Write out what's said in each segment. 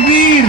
तकबीर,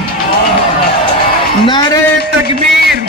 नारे तकबीर,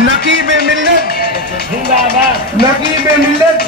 नकीब मिल्लत, नकीब मिल्लत।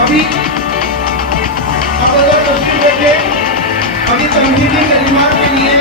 अभी अब अगर तस्वीर देखें, अभी तमहीदी कलिमात के लिए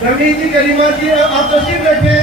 तमहीदी कलिमात की आप तस्वीर रखें,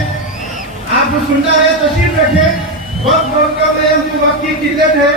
आपको सुनना है तस्वीर रखें। वक्त मौका में हमको वक्त की किल्लत है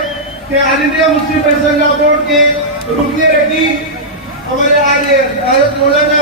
कि all India Muslim Personal Board के रुकने रखी हमारे आज मौलाना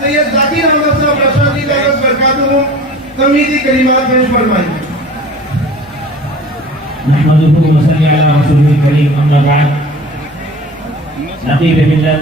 सैयद जाकिर अहमद साहब रशादी दावत बरकातुहू तमहीदी कलिमात पेश फरमाएंगे। नहमदुहु व सल्ली अला रसूलिल करीम, अम्मा बाद। नकीब मिल्लत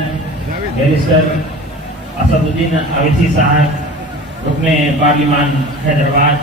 बैरिस्टर असदुद्दीन अवैसी साहब, रुकने पार्लिमान हैदराबाद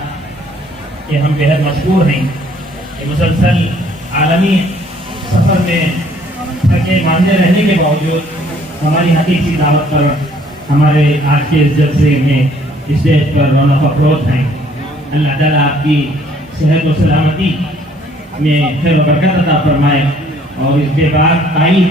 के हम बेहद मशहूर हैं कि मुसलसल आलमी सफ़र में थके मांदे रहने के बावजूद हमारी हकीकी दावत पर हमारे आज के इस जलसे में स्टेज पर रौनक अफरोज हैं। अल्लाह ताला आपकी सेहत और सलामती में खैर बरकत अता फरमाए और इसके बाद आई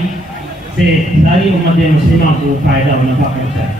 से सारी उम्मत मुस्लिमा को फ़ायदा व नफ़ा पहुँचाए।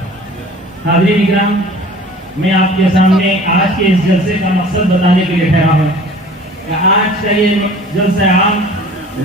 हाज़रीन इकराम, मैं आपके सामने आज के इस जलसे का मकसद बताने के लिए ठहरा हूँ कि आज का ये जलसा आम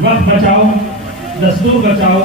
वक्त बचाओ दस्तूर बचाओ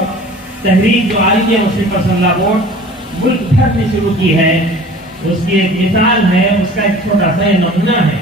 तहरीक जो all India Muslim Personal board मुल्क भर में शुरू की है, उसकी एक मिसाल है, उसका एक छोटा सा नमूना है।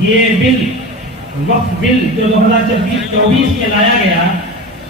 ये बिल वक्फ बिल जो 2024 में लाया गया,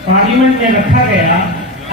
पार्लियामेंट में रखा गया,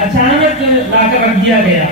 अचानक लाकर रख दिया गया।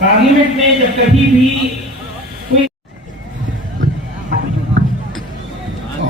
पार्लियामेंट में जब कभी भी कोई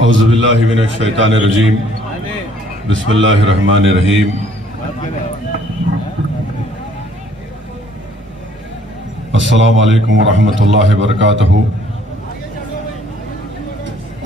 औज़ु बिल्लाहि मिनश शैतानिर रजीम, बिस्मिल्लाहिर रहमानिर रहीम। अस्सलामु अलैकुम वरहमतुल्लाहि वबरकातुहू।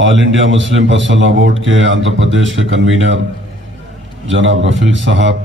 All India Muslim Personal Board के आंध्र प्रदेश के कन्वीनर जनाब रफीक साहब,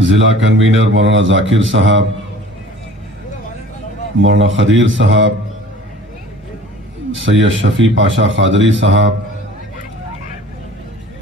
ज़िला कन्वीनर मौलाना जाकिर साहब, मौलाना खदीर साहब, सैयद शफी पाशा खादरी साहब,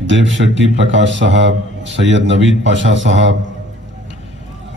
देव शेट्टी प्रकाश साहब, सैयद नवीद पाशा साहब,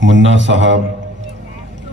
मुन्ना साहब,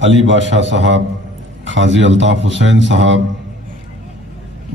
अली बादशाह साहब, खाजी अल्ताफ़ हुसैन साहब,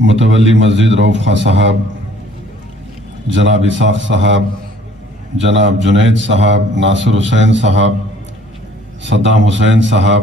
मुतवल्ली मस्जिद रऊफ़ खां साहब, जनाब इसाक साहब, जनाब जुनैद साहब, नासिर हुसैन साहब, सद्दाम हुसैन साहब,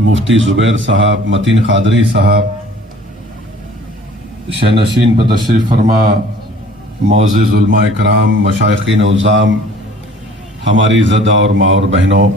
मुफ्ती ज़ुबैर साहब, मतीन खादरी साहब, शहनशीन पर तशरीफ़ फरमा मुअज़्ज़िज़ उलमा इकराम, मशाइख़ीन उज़्ज़ाम, हमारी ज़दा और माँ और बहनों,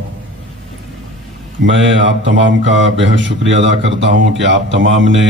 मैं आप तमाम का बेहद शुक्रिया अदा करता हूँ कि आप तमाम ने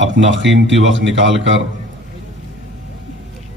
अपना कीमती वक्त निकाल कर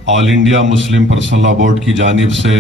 all India Muslim Personal board की जानिब से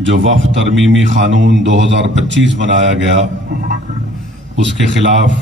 जो वफ़ तरमीमी क़ानून 2025 बनाया गया, उसके ख़िलाफ़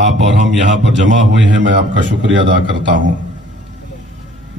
आप और हम यहाँ पर जमा हुए हैं। मैं आपका शुक्रिया अदा करता हूँ।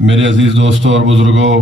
मेरे अजीज़ दोस्तों और बुज़ुर्गों,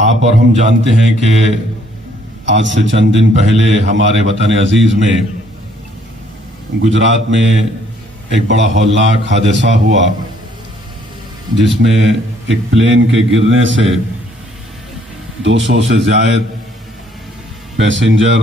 आप और हम जानते हैं कि आज से चंद दिन पहले हमारे वतन अजीज़ में गुजरात में एक बड़ा हौलनाक हादसा हुआ, जिसमें एक प्लेन के गिरने से 200 से ज़्यादा पैसेंजर,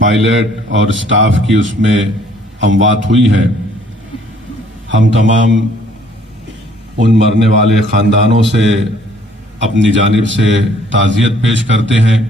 पायलट और स्टाफ की उसमें अमवात हुई है। हम तमाम उन मरने वाले ख़ानदानों से अपनी जानिब से ताज़ियत पेश करते हैं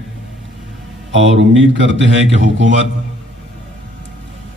और उम्मीद करते हैं कि हुकूमत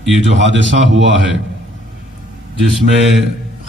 ये जो हादसा हुआ है, जिसमें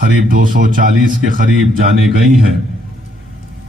करीब 240 के करीब जाने गई हैं,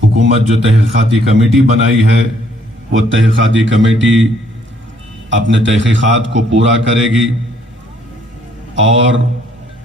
हुकूमत जो तहक़ीक़ाती कमेटी बनाई है, वो तहक़ीक़ाती कमेटी अपने तहक़ीक़ात को पूरा करेगी और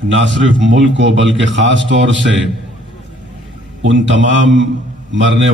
न सिर्फ मुल्क को बल्कि ख़ास तौर से उन तमाम मरने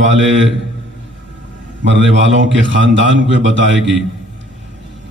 वालों के ख़ानदान को बताएगी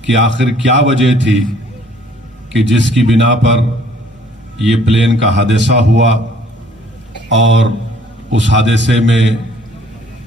कि आखिर क्या वजह थी कि जिसकी बिना पर ये प्लेन का हादसा हुआ और उस हादसे में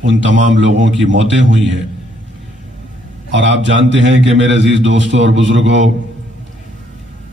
उन तमाम लोगों की मौतें हुई हैं। और आप जानते हैं कि मेरे अजीज दोस्तों और बुजुर्गों,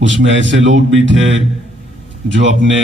उसमें ऐसे लोग भी थे जो अपने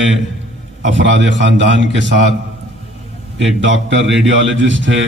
अफराद ख़ानदान के साथ, एक डॉक्टर रेडियोलॉजिस्ट थे,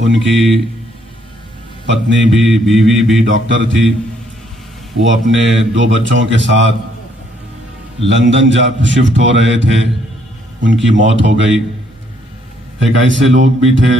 उनकी पत्नी भी, बीवी भी डॉक्टर थी, वो अपने 2 बच्चों के साथ लंदन जा शिफ्ट हो रहे थे, उनकी मौत हो गई। एक ऐसे लोग भी थे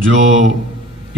जो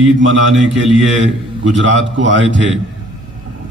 ईद मनाने के लिए गुजरात को आए थे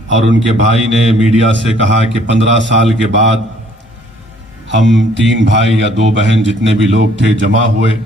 और उनके भाई ने मीडिया से कहा कि 15 साल के बाद हम 3 भाई या 2 बहन जितने भी लोग थे जमा हुए।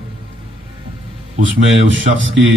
उसमें उस शख्स की,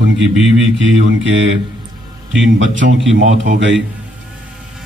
उनकी बीवी की, उनके 3 बच्चों की मौत हो गई।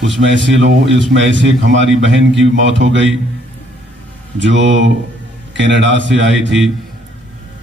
उसमें ऐसे एक हमारी बहन की मौत हो गई जो कनाडा से आई थी।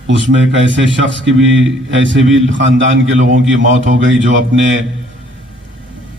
उसमें एक ऐसे शख्स की भी, ऐसे भी खानदान के लोगों की मौत हो गई जो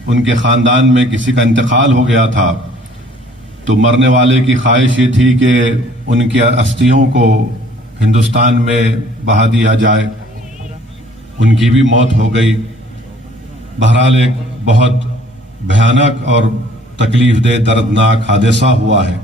उनके खानदान में किसी का इंतकाल हो गया था, तो मरने वाले की ख्वाहिश ये थी कि उनकी अस्थियों को हिंदुस्तान में बहा दिया जाए। उनकी भी मौत हो गई। बहरहाल एक बहुत भयानक और तकलीफ दे, दर्दनाक हादसा हुआ है।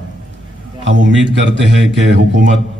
हम उम्मीद करते हैं कि हुकूमत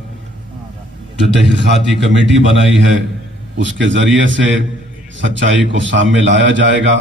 जो तहकीकाती कमेटी बनाई है उसके ज़रिए से सच्चाई को सामने लाया जाएगा।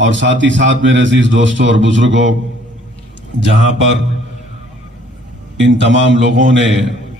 और साथ ही साथ मेरे अजीज दोस्तों और बुजुर्गों, जहां पर इन तमाम लोगों ने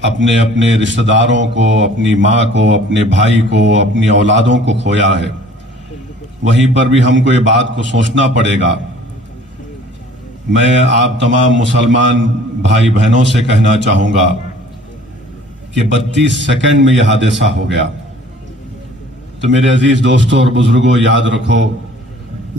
अपने अपने रिश्तेदारों को, अपनी माँ को, अपने भाई को, अपनी औलादों को खोया है, वहीं पर भी हमको ये बात को सोचना पड़ेगा। मैं आप तमाम मुसलमान भाई बहनों से कहना चाहूंगा कि 32 सेकंड में यह हादसा हो गया। तो मेरे अजीज दोस्तों और बुजुर्गों, याद रखो,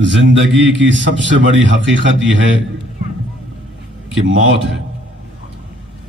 जिंदगी की सबसे बड़ी हकीकत यह है कि मौत है।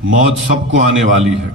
मौत सबको आने वाली है।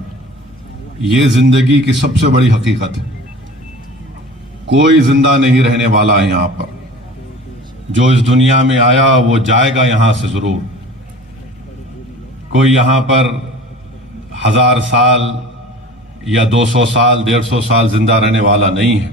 ये जिंदगी की सबसे बड़ी हकीकत है। कोई जिंदा नहीं रहने वाला है यहां पर। जो इस दुनिया में आया वो जाएगा यहां से जरूर। कोई यहां पर 1000 साल या 200 साल, 150 साल जिंदा रहने वाला नहीं है।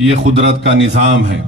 ये कुदरत का निज़ाम है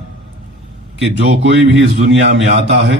कि जो कोई भी इस दुनिया में आता है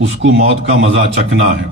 उसको मौत का मजा चखना है।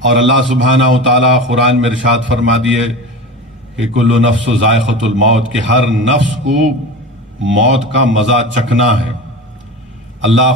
और अल्लाह सुब्हानहू व तआला कुरान में इरशाद फरमा दिए कि कुल्लु नफ्सु ज़ाइक़तुल मौत, कि हर नफ्स को मौत का मजा चखना है। अल्लाह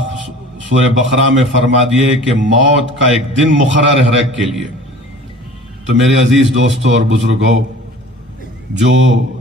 सूरह बकरा में फरमा दिए कि मौत का एक दिन मुकर्रर है हर एक के लिए। तो मेरे अजीज दोस्तों और बुजुर्गों, जो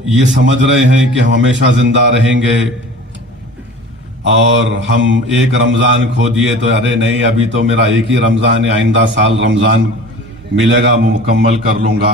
ये समझ रहे हैं कि हम हमेशा जिंदा रहेंगे और हम एक रमजान खो दिए तो अरे नहीं, अभी तो मेरा एक ही रमजान है, आइंदा साल रमजान मिलेगा, मैं मुकम्मल कर लूंगा।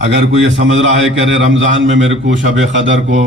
अगर कोई ये समझ रहा है कि अरे रमजान में मेरे को शब कदर को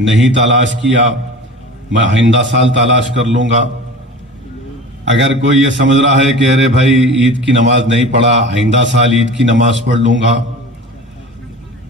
नहीं तलाश किया, मैं आइंदा साल तलाश कर लूंगा। अगर कोई ये समझ रहा है कि अरे भाई ईद की नमाज नहीं पढ़ा, आइंदा साल ईद की नमाज पढ़ लूंगा।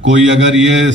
कोई अगर ये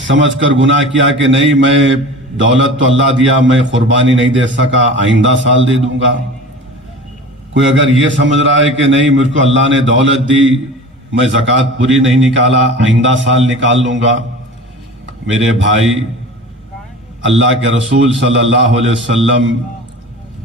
समझ कर गुनाह किया कि नहीं, मैं दौलत तो अल्लाह दिया, मैं कुर्बानी नहीं दे सका, आइंदा साल दे दूंगा। कोई अगर ये समझ रहा है कि नहीं, मुझको अल्लाह ने दौलत दी, मैं ज़कात पूरी नहीं निकाला, आइंदा साल निकाल लूंगा। मेरे भाई, अल्लाह के रसूल सल्लल्लाहु अलैहि वसल्लम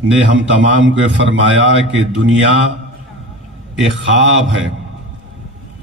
ने हम तमाम को फरमाया कि दुनिया एक ख्वाब है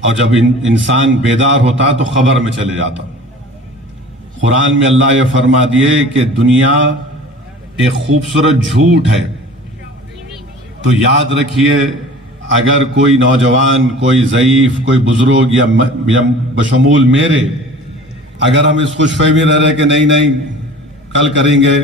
और जब इंसान बेदार होता तो खबर में चले जाता। कुरान में अल्लाह ये फरमा दिए कि दुनिया एक खूबसूरत झूठ है। तो याद रखिए, अगर कोई नौजवान, कोई ज़ईफ, कोई बुजुर्ग या बशमूल मेरे, अगर हम इस खुशफहमी रह रहे कि नहीं नहीं कल करेंगे,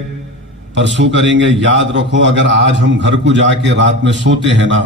परसों करेंगे, याद रखो अगर आज हम घर को जाके रात में सोते हैं ना,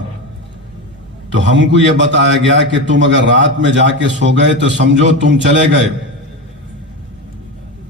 तो हमको यह बताया गया कि तुम अगर रात में जाके सो गए तो समझो तुम चले गए,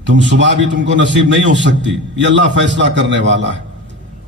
तुम सुबह भी तुमको नसीब नहीं हो सकती। ये अल्लाह फैसला करने वाला है।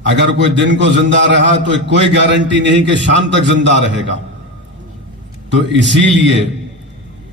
अगर कोई दिन को जिंदा रहा तो कोई गारंटी नहीं कि शाम तक जिंदा रहेगा। तो इसीलिए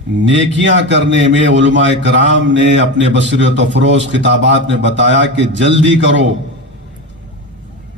नेकियां करने में उलमाए कराम ने अपने बसरत अफरोज खिताबात में बताया कि जल्दी करो,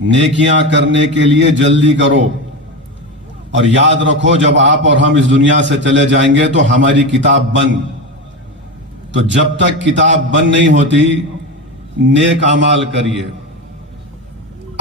नेकियां करने के लिए जल्दी करो। और याद रखो, जब आप और हम इस दुनिया से चले जाएंगे तो हमारी किताब बंद। तो जब तक किताब बंद नहीं होती, नेक अमाल करिए,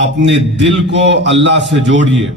अपने दिल को अल्लाह से जोड़िए।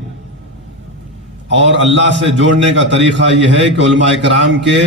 और अल्लाह से जोड़ने का तरीका यह है कि उलमाए कराम के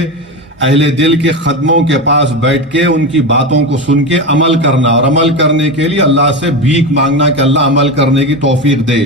अहले दिल के खदमों के पास बैठ के उनकी बातों को सुन के अमल करना, और अमल करने के लिए अल्लाह से भीख मांगना कि अल्लाह अमल करने की तौफीक दे।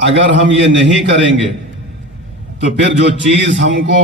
अगर हम ये नहीं करेंगे तो फिर जो चीज हमको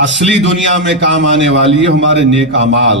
असली दुनिया में काम आने वाली है, हमारे नेक अमाल,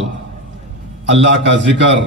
अल्लाह का जिक्र,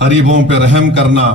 गरीबों पे रहम करना,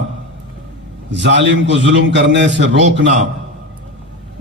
जालिम को जुल्म करने से रोकना,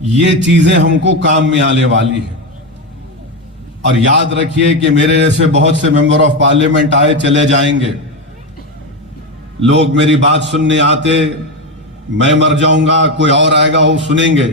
ये चीजें हमको काम में आने वाली है। और याद रखिए कि मेरे जैसे बहुत से मेंबर ऑफ पार्लियामेंट आए चले जाएंगे, लोग मेरी बात सुनने आते, मैं मर जाऊंगा, कोई और आएगा वो सुनेंगे।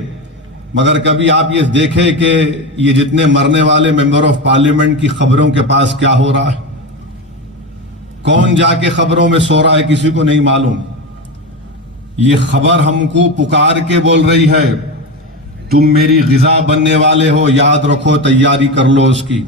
मगर कभी आप ये देखें कि ये जितने मरने वाले मेंबर ऑफ पार्लियामेंट की खबरों के पास क्या हो रहा है, कौन जाके खबरों में सो रहा है, किसी को नहीं मालूम। ये खबर हमको पुकार के बोल रही है, तुम मेरी गिजा बनने वाले हो, याद रखो, तैयारी कर लो उसकी।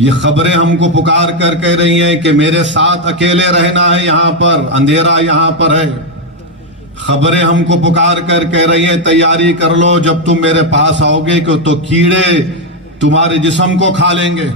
ये खबरें हमको पुकार कर कह रही हैं कि मेरे साथ अकेले रहना है, यहां पर अंधेरा यहां पर है। खबरें हमको पुकार कर कह रही हैं, तैयारी कर लो, जब तुम मेरे पास आओगे तो कीड़े तुम्हारे जिस्म को खा लेंगे।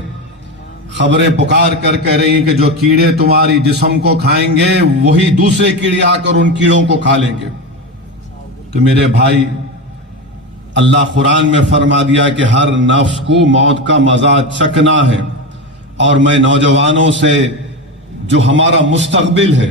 खबरें पुकार कर कह रही हैं कि जो कीड़े तुम्हारी जिस्म को खाएंगे, वही दूसरे कीड़े आकर उन कीड़ों को खा लेंगे। तो मेरे भाई, अल्लाह कुरान में फरमा दिया कि हर नफ्स को मौत का मजा चखना है। और मैं नौजवानों से, जो हमारा मुस्तकबिल है,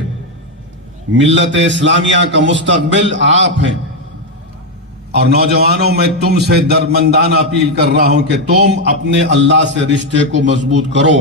मिल्लत इस्लामिया का मुस्तकबिल आप हैं, और नौजवानों में तुमसे दरमंदाना अपील कर रहा हूं कि तुम अपने अल्लाह से रिश्ते को मजबूत करो,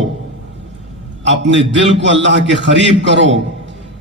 अपने दिल को अल्लाह के करीब करो,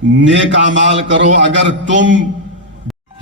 नेक अमाल करो। अगर तुम,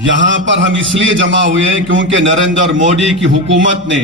यहां पर हम इसलिए जमा हुए हैं क्योंकि नरेंद्र मोदी की हुकूमत ने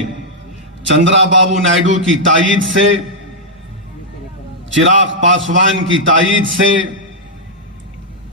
चंद्राबाबू नायडू की तायीद से, चिराग पासवान की तायीद से,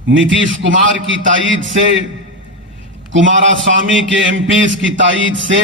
नीतीश कुमार की तायीद से, कुमारास्वामी के एमपीज की तायीद से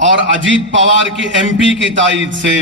और अजीत पवार की एमपी की तायीद से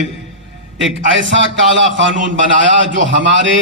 एक ऐसा काला कानून बनाया जो हमारे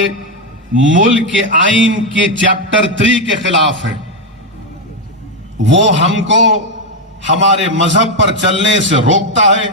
मुल्क के आईन के चैप्टर 3 के खिलाफ है। वो हमको हमारे मजहब पर चलने से रोकता है।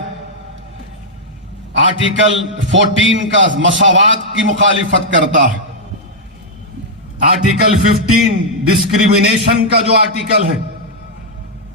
आर्टिकल 14 का मसावात की मुखालिफत करता है। आर्टिकल 15 डिस्क्रिमिनेशन का जो आर्टिकल है,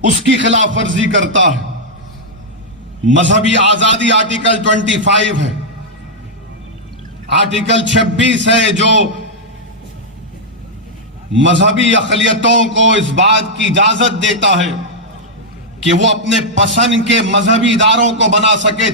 उसकी खिलाफ वर्जी करता है। मजहबी आजादी आर्टिकल 25 है। आर्टिकल 26 है जो मजहबी अक़लियतों को इस बात की इजाजत देता है कि वो अपने पसंद के मजहबी इदारों को बना सके,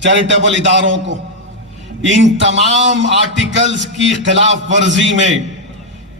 चैरिटेबल इदारों को। इन तमाम आर्टिकल्स की खिलाफ वर्जी में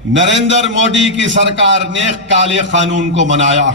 नरेंद्र मोदी की सरकार ने काले कानून को बनाया।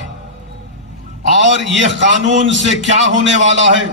और यह कानून से क्या होने वाला है,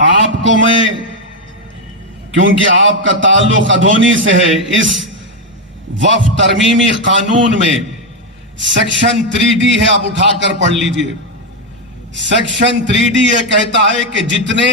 आपको मैं, क्योंकि आपका ताल्लुक अधोनी से है, इस वक्फ तरमीमी कानून में सेक्शन 3D है, आप उठाकर पढ़ लीजिए। सेक्शन 3D यह कहता है कि जितने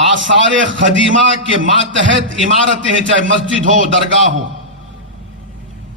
आसारे खदीमा के मातहत इमारतें हैं, चाहे मस्जिद हो, दरगाह हो,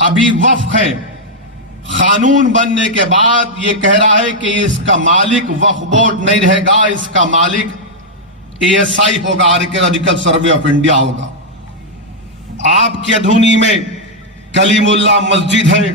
अभी वक्फ है, कानून बनने के बाद यह कह रहा है कि इसका मालिक वक्फ बोर्ड नहीं रहेगा, इसका मालिक ASI होगा, आर्कियोलॉजिकल सर्वे ऑफ इंडिया होगा। आपकी अधूनी में कलीमुल्लाह मस्जिद है,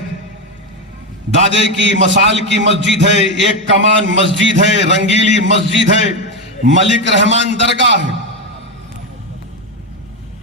दादे की मसाल की मस्जिद है, एक कमान मस्जिद है, रंगीली मस्जिद है, मलिक रहमान दरगाह है।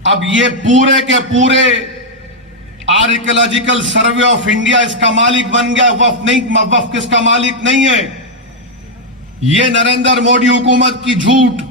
अब ये पूरे के पूरे आर्कियोलॉजिकल सर्वे ऑफ इंडिया इसका मालिक बन गया। वक्फ नहीं, वक्फ किसका मालिक नहीं है। ये नरेंद्र मोदी हुकूमत की झूठ,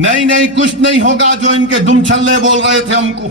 नहीं कुछ नहीं होगा जो इनके दुम छल्ले बोल रहे थे हमको।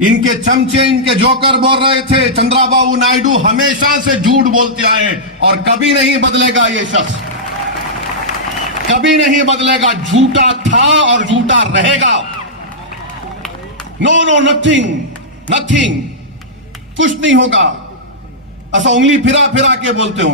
इनके चमचे, इनके जोकर बोल रहे थे। चंद्रबाबू नायडू हमेशा से झूठ बोलते आए हैं और कभी नहीं बदलेगा ये शख्स, कभी नहीं बदलेगा। झूठा था और झूठा रहेगा। नो नो, नथिंग नथिंग, कुछ नहीं होगा। ऐसा उंगली फिरा फिरा के बोलते हो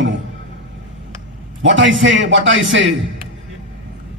व्हाट आई से।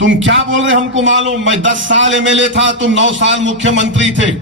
तुम क्या बोल रहे हमको मालूम। मैं 10 साल एमएलए था, तुम 9 साल मुख्यमंत्री थे।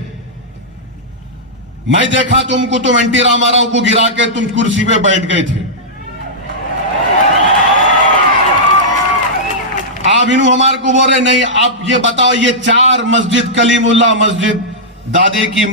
मैं देखा तुमको, तुम एनटी रामाराव को गिरा के तुम कुर्सी पे बैठ गए थे। आप इन्हों हमारे को बोल रहे नहीं। आप ये बताओ, ये 4 मस्जिद, कलीमुल्ला मस्जिद, दादे की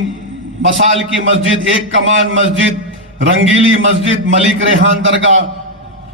मसाल की मस्जिद, एक कमान मस्जिद, रंगीली मस्जिद, मलिक रेहान दरगाह,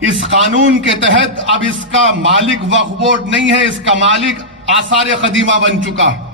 इस कानून के तहत अब इसका मालिक वक्फ बोर्ड नहीं है, इसका मालिक आसार कदीमा बन चुका है।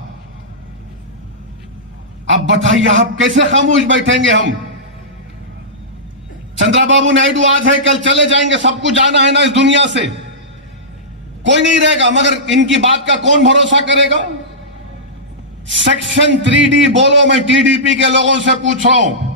अब बताइए आप कैसे खामोश बैठेंगे हम। चंद्रबाबू नायडू आज है कल चले जाएंगे, सबको जाना है ना इस दुनिया से, कोई नहीं रहेगा। मगर इनकी बात का कौन भरोसा करेगा। सेक्शन 3D बोलो, मैं टीडीपी के लोगों से पूछ रहा हूं।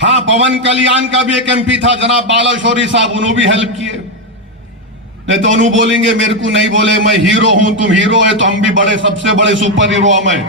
हां, पवन कल्याण का भी एक एमपी था, जनाब बालाशोरी साहब, उन्होंने भी हेल्प किए। नहीं तो उन्होंने बोलेंगे मेरे को नहीं बोले, मैं हीरो हूं, तुम हीरो है तो हम भी बड़े, सबसे बड़े सुपर हीरो हमें।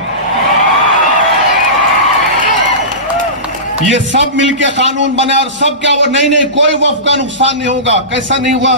ये सब मिलके कानून बने और सब क्या हुआ, नहीं कोई वक्फ का नुकसान नहीं होगा। कैसा नहीं हुआ।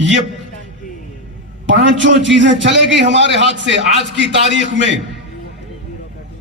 ये 5 चीजें चले गई हमारे हाथ से। आज की तारीख में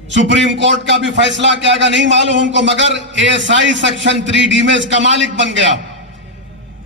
सुप्रीम कोर्ट का भी फैसला क्या आएगा नहीं मालूम हमको, मगर एएसआई सेक्शन 3D में इसका मालिक बन गया।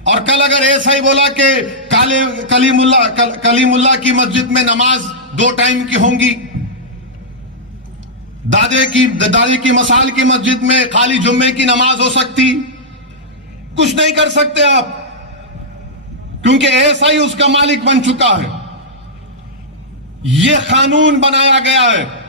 और कल अगर एएसआई बोला कि कलीमुल्ला की मस्जिद में नमाज 2 टाइम की होंगी, दादी की मसाल की मस्जिद में खाली जुम्मे की नमाज हो सकती, कुछ नहीं कर सकते आप, क्योंकि एएसआई उसका मालिक बन चुका है। यह कानून बनाया गया है।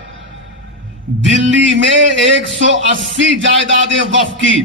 दिल्ली में 180 जायदादें वक्फ की।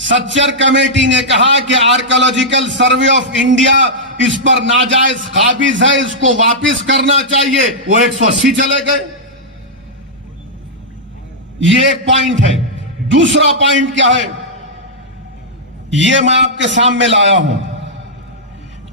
सच्चर कमेटी ने कहा कि आर्कियोलॉजिकल सर्वे ऑफ इंडिया इस पर नाजायज काबिज है, इसको वापस करना चाहिए। वो 180 चले गए। ये एक पॉइंट है। दूसरा पॉइंट क्या है, ये मैं आपके सामने लाया हूं।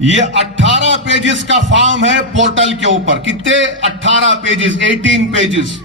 ये 18 पेजेस का फॉर्म है पोर्टल के ऊपर। कितने? 18 पेजेस, 18 पेजेस।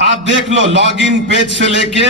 आप देख लो, लॉगिन पेज से लेके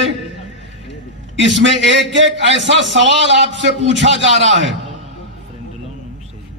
इसमें एक एक ऐसा सवाल आपसे पूछा जा रहा है।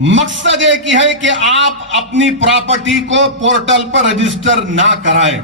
मकसद एक ही है कि आप अपनी प्रॉपर्टी को पोर्टल पर रजिस्टर ना कराएं।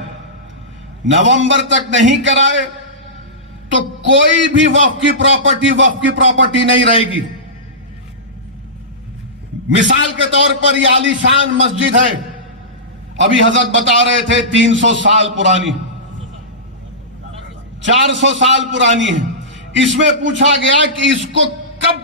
नवंबर तक नहीं कराए तो कोई भी वक्फ की प्रॉपर्टी नहीं रहेगी। मिसाल के तौर पर यह आलीशान मस्जिद है, अभी हजरत बता रहे थे 300 साल पुरानी, 400 साल पुरानी है। इसमें पूछा गया कि इसको कब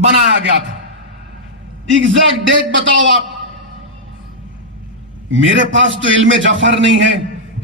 बनाया गया था, एग्जैक्ट डेट बताओ आप। मेरे पास तो इल्मे जफर नहीं है,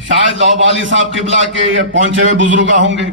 शायद लौबाली साहब किबला के पहुंचे हुए बुजुर्ग होंगे,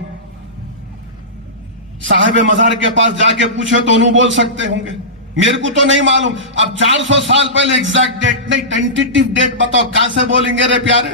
साहिब मजार के पास जाके पूछे तो उन्होंने बोल सकते होंगे, मेरे को तो नहीं मालूम। अब 400 साल पहले एग्जैक्ट डेट नहीं, टेंटेटिव डेट बताओ, कहां से बोलेंगे रे प्यारे।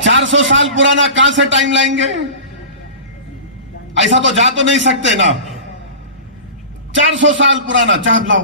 400 साल पुराना कहां से टाइम लाएंगे, ऐसा तो जा तो नहीं सकते ना। 400 साल पुराना चाहे लाओ,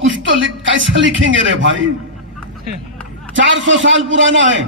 कुछ तो कैसा लिखेंगे रे भाई। 400 साल पुराना है।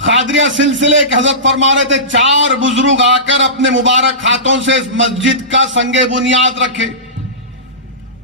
खादरिया सिलसिले के हजरत फरमा रहे थे, 4 बुजुर्ग आकर अपने मुबारक हाथों से इस मस्जिद का संगे बुनियाद रखे।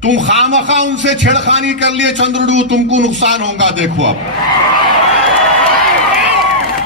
तुम खामखा उनसे छेड़खानी कर लिए चंद्रडू, तुमको नुकसान होगा। देखो अब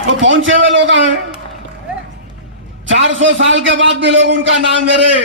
तो पहुंचे हुए लोग हैं, 400 साल के बाद भी लोग उनका नाम ले रहे।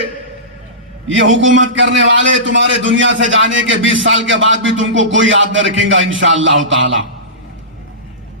ये हुकूमत करने वाले तुम्हारे दुनिया से जाने के 20 साल के बाद भी तुमको कोई याद न रखेगा इंशाअल्लाह ताला।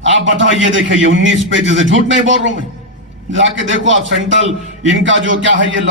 आप बताओ, ये देखिए, ये 19 पेजेस है, झूठ नहीं बोल रहा हूं मैं। जाके देखो आप, सेंट्रल इनका जो क्या है, ये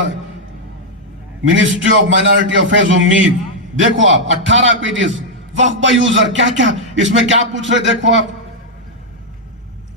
मिनिस्ट्री ऑफ माइनॉरिटी अफेयर्स, उम्मीद, देखो आप 18 पेजेस। वक्फ बाय यूजर, क्या क्या इसमें क्या पूछ रहे, देखो आप।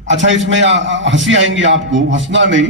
अच्छा, इसमें हंसी आएंगी आपको, हंसना नहीं।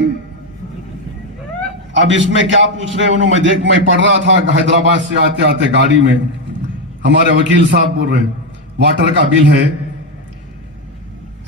अब इसमें क्या पूछ रहे उन्होंने, मैं पढ़ रहा था हैदराबाद से आते आते गाड़ी में, हमारे वकील साहब बोल रहे वाटर का बिल है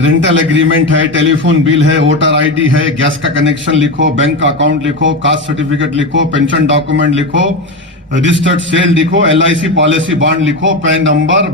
रेंटल एग्रीमेंट है, टेलीफोन बिल है, वोटर आईडी है, गैस का कनेक्शन लिखो, बैंक का अकाउंट लिखो, कास्ट सर्टिफिकेट लिखो, पेंशन डॉक्यूमेंट लिखो, रजिस्टर्ड सेल लिखो, एलआईसी पॉलिसी बॉन्ड लिखो, PAN number,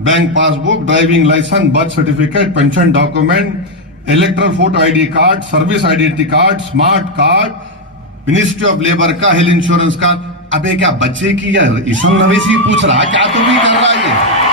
bank passbook, driving licence, birth certificate, pension document, electoral voter ID card, service identity card, smart card, ministry of labour का, health insurance का। अबे क्या बच्चे की या ईसन नवेसी पूछ रहा, क्या तू भी कर रहा है?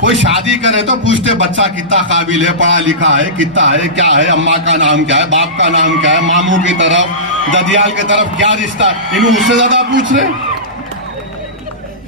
कोई शादी करे तो पूछते बच्चा कितना काबिल है, पढ़ा लिखा है, कितना है, क्या है, अम्मा का नाम क्या है, बाप का नाम क्या है, मामू की तरफ, ददियाल की तरफ क्या रिश्ता, इन्हें उससे ज्यादा पूछ रहे।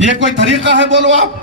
ये कोई तरीका है? बोलो आप।